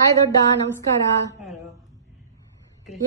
Hi ದೊಡ್ಡ, ನಮಸ್ಕಾರ. Hello.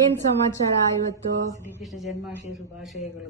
ಏನ್ ಸಮಾಚಾರ ಇವತ್ತು? ಶ್ರೀಕೃಷ್ಣ ಜನ್ಮಾಷ್ಟಮಿ ಶುಭಾಶಯಗಳು.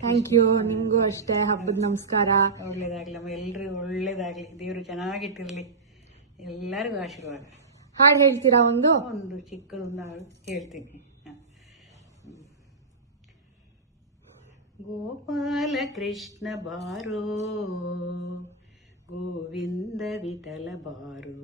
Thank you. ನಿಮ್ಗೂ ಅಷ್ಟೇ ಹಬ್ಬದ ನಮಸ್ಕಾರ. ಒಳ್ಳೇದಾಗ್ಲಮ್ಮ, ಎಲ್ರಿಗೂ ಒಳ್ಳೇದಾಗ್ಲಿ, ದೇವರು ಚೆನ್ನಾಗಿಟ್ಟಿರ್ಲಿ, ಎಲ್ಲರಿಗೂ ಆಶೀರ್ವಾದ. ಹಾಡು ಹೇಳ್ತೀರಾ? ಒಂದು ಚಿಕ್ಕದೊಂದು ಹಾಡು ಹೇಳ್ತೀನಿ. ಗೋಪಾಲ ಕೃಷ್ಣ ಬಾರೋ, ಗೋವಿಂದ ವಿಠಲ ಬಾರೋ,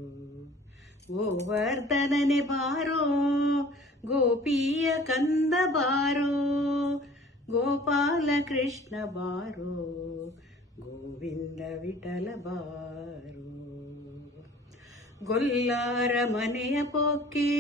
ಗೋವರ್ಧನನೆ ಬಾರೋ, ಗೋಪಿಯ ಕಂದ ಬಾರೋ, ಗೋಪಾಲ ಕೃಷ್ಣ ಬಾರೋ, ಗೋವಿಂದ ವಿಠಲ ಬಾರೋ. ಗೊಲ್ಲಾರ ಮನೆಯ ಪೊಕ್ಕೆ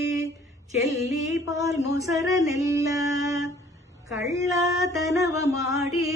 ಚೆಲ್ಲಿ ಪಾಲ್ ಮೊಸರನೆಲ್ಲ ಕಳ್ಳತನವ ಮಾಡಿ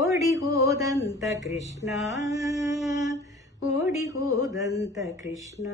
ಓಡಿ ಹೋದಂತ ಕೃಷ್ಣ, ಓಡಿ ಹೋದಂತ ಕೃಷ್ಣ.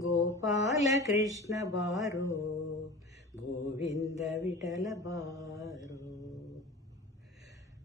ಗೋಪಾಲ ಕೃಷ್ಣ ಬಾರೋ, ಗೋವಿಂದ ವಿಠಲ ಬಾರೋ.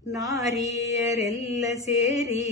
ನಾರಿಯರೆಲ್ಲ ಸೇರಿ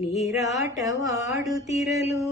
ನೀರಾಟವಾಡುತ್ತಿರಲು,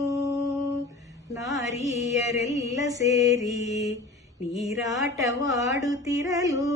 ನಾರಿಯರೆಲ್ಲ ಸೇರಿ ನೀರಾಟವಾಡುತ್ತಿರಲು,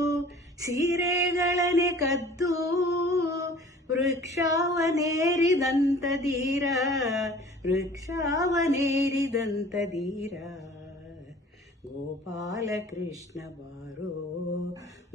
ಸೀರೆಗಳನೆ ಕದ್ದು ವೃಕ್ಷಾವನೇರಿದಂತ ಧೀರ, ವೃಕ್ಷಾವನೇರಿದಂತ ಧೀರ. ಗೋಪಾಲ ಕೃಷ್ಣ ಬಾರೋ,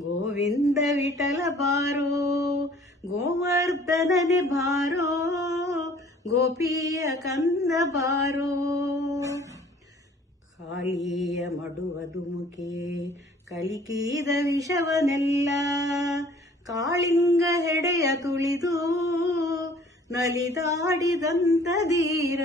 ಗೋವಿಂದ ವಿಠಲ ಬಾರೋ, ಗೋವರ್ಧನನೆ ಬಾರೋ, ಗೋಪಿಯ ಕಂದ ಬಾರೋ. ಕಾಳಿಯ ಮಡುವ ದುಮುಕೆ ಕಲಿಕಿದ ವಿಷವನೆಲ್ಲ ಕಾಳಿಂಗ ಹೆಡೆಯ ತುಳಿದು ನಲಿದಾಡಿದಂತ ಧೀರ,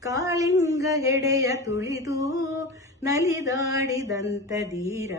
ಕಾಳಿಂಗ ಹೆಡೆಯ ತುಳಿದು ನಲಿದಾಡಿದಂತ ಧೀರ.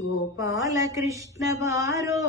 ಗೋಪಾಲ ಕೃಷ್ಣ ಬಾರೋ,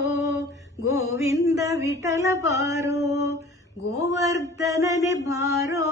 ಗೋವಿಂದ ವಿಠಲ ಬಾರೋ, ಗೋವರ್ಧನನೆ ಬಾರೋ,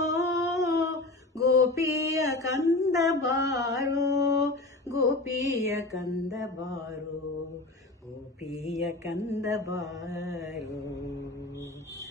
ಗೋಪಿಯ ಕಂದ ಬಾರೋ, ಗೋಪಿಯ ಕಂದ ಬಾರೋ, ಗೋಪಿಯ ಕಂದ ಬಾರೋ.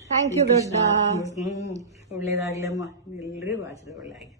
ಥ್ಯಾಂಕ್ ಯು ದೊಡ್ಡ. ಒಳ್ಳೇದಾಗ್ಲಮ್ಮ, ಎಲ್ರಿಗೂ ಆಶೀರ್ವಾದ ಒಳ್ಳೆ.